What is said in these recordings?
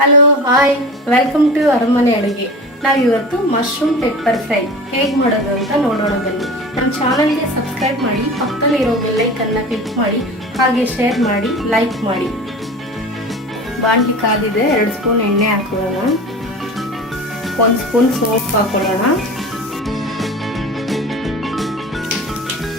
Hello hi welcome to ಅರಮನೆ ಅಡುಗೆ. ನಾವಿವತ್ತು ಮಶ್ರೂಮ್ ಪೆಪ್ಪರ್ ಫ್ರೈ ಹೇಗೆ ಮಾಡೋದು ಅಂತ ನೋಡೋಣ ಬನ್ನಿ. ನಮ್ಮ ಚಾನಲ್ಗೆ ಸಬ್ಸ್ಕ್ರೈಬ್ ಮಾಡಿ, ಪಕ್ಕದಲ್ಲಿರೋ ಬೆಲ್ಲೈಕನ್ನ ಕ್ಲಿಕ್ ಮಾಡಿ, ಹಾಗೆ ಶೇರ್ ಮಾಡಿ, ಲೈಕ್ ಮಾಡಿ. ಬಾಣಲಿ ಕಾದಿದೆ, 2 ಸ್ಪೂನ್ ಎಣ್ಣೆ ಹಾಕೊಳ್ಳೋಣ, 1 ಸ್ಪೂನ್ ಸೋಪ್ ಹಾಕೊಳ್ಳೋಣ,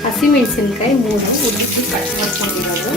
ಹಸಿಮೆಣಸಿನ್ಕಾಯಿ 3 ಉದ್ದಿಸಿ ಕಟ್ ಮಾಡ್ಕೊಂಡಿರೋದು,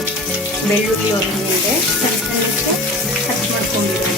ಬೆಳ್ಳುಳ್ಳಿ 1 ಗಂಟೆ ಸಣ್ಣಕ್ಕೆ ಕಟ್ ಮಾಡ್ಕೊಂಡಿರೋದು,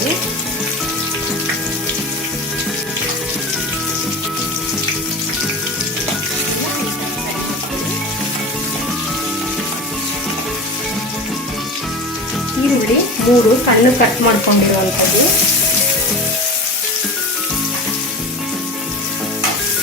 ಈರುಳ್ಳಿ 3 ಸಣ್ಣ ಕಟ್ ಮಾಡ್ಕೊಂಡಿರುವಂಥದ್ದು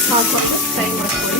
ಹಾಕೊಂಡು ಫ್ರೈ ಮಾಡ್ಕೊಳ್ಳಿ.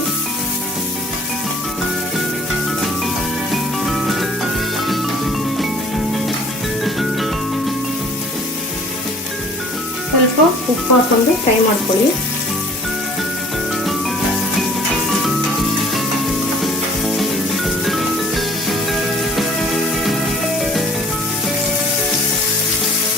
ಸ್ವಲ್ಪ ಉಪ್ಪು ಹಾಕೊಂಡು ಫ್ರೈ ಮಾಡ್ಕೊಳ್ಳಿ.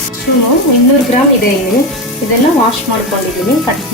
ಮಶ್ರೂಮು 200 ಗ್ರಾಮ್ ಇದೆ ಇಲ್ಲಿ. ಇದೆಲ್ಲ ವಾಶ್ ಮಾಡ್ಕೊಂಡಿದ್ದೀನಿ, ಕಟ್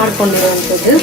ಮಾಡ್ಕೊಂಡಿರುವಂಥದ್ದು.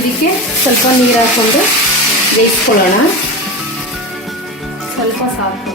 ಇದಕ್ಕೆ ಸ್ವಲ್ಪ ನೀರು ಹಾಕೊಂಡು ಬೇಯಿಸ್ಕೊಳ್ಳೋಣ. ಸ್ವಲ್ಪ ಸಾಕು.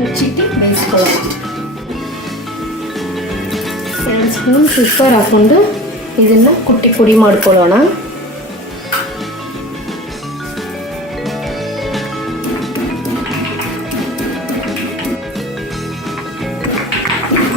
ಮುಚ್ಚಿಟ್ಟು ಬೇಯಿಸ್ಕೊಳ್ಳೋಣ. 2 ಸ್ಪೂನ್ ಪೆಪ್ಪರ್ ಹಾಕೊಂಡು ಇದನ್ನು ಕುಟ್ಟಿ ಪುಡಿ ಮಾಡ್ಕೊಳ್ಳೋಣ.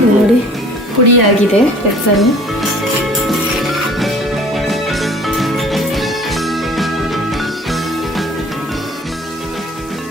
ನೋಡಿ, ಪುಡಿ ಆಗಿದೆ ಪೆಪ್ಪರು.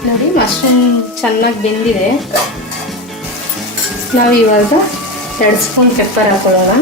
ನೋಡಿ, ಮಶ್ರೂಮ್ ಚೆನ್ನಾಗಿ ಬೆಂದಿದೆ. ನಾವು ಇವಾಗ 2 ಸ್ಪೂನ್ ಪೆಪ್ಪರ್ ಹಾಕೊಳ್ಳೋಣ.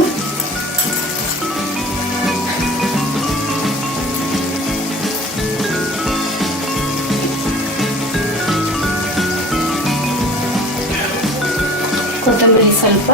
ಕೊತ್ತಂಬರಿ ಸ್ವಲ್ಪ,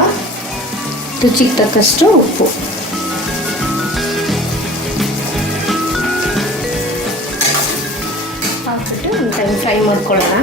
ರುಚಿಗೆ ತಕ್ಕಷ್ಟು ಉಪ್ಪು. ಹಾಕ್ಬಿಟ್ಟು ಒಂದು ಟೈಮ್ ಫ್ರೈ ಮಾಡ್ಕೊಳ್ಳೋಣ.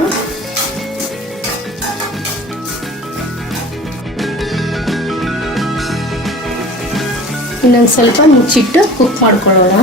ಇನ್ನೊಂದು ಸ್ವಲ್ಪ ಮುಚ್ಚಿಟ್ಟು ಕುಕ್ ಮಾಡ್ಕೊಳ್ಳೋಣ.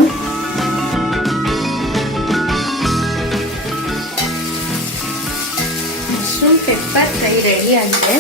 ಮಶ್ರೂಮ್ ಪೆಪ್ಪರ್ ಫ್ರೈ ರೆಡಿ ಆಗಿದೆ.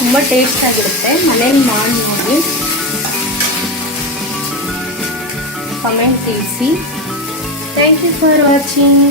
ತುಂಬ ಟೇಸ್ಟ್ ಆಗಿರುತ್ತೆ. ಮನೇಲಿ ಮಾಡಿ ನೋಡಿ, ಕಮೆಂಟ್ ತಿಳಿಸಿ. Thank you for watching.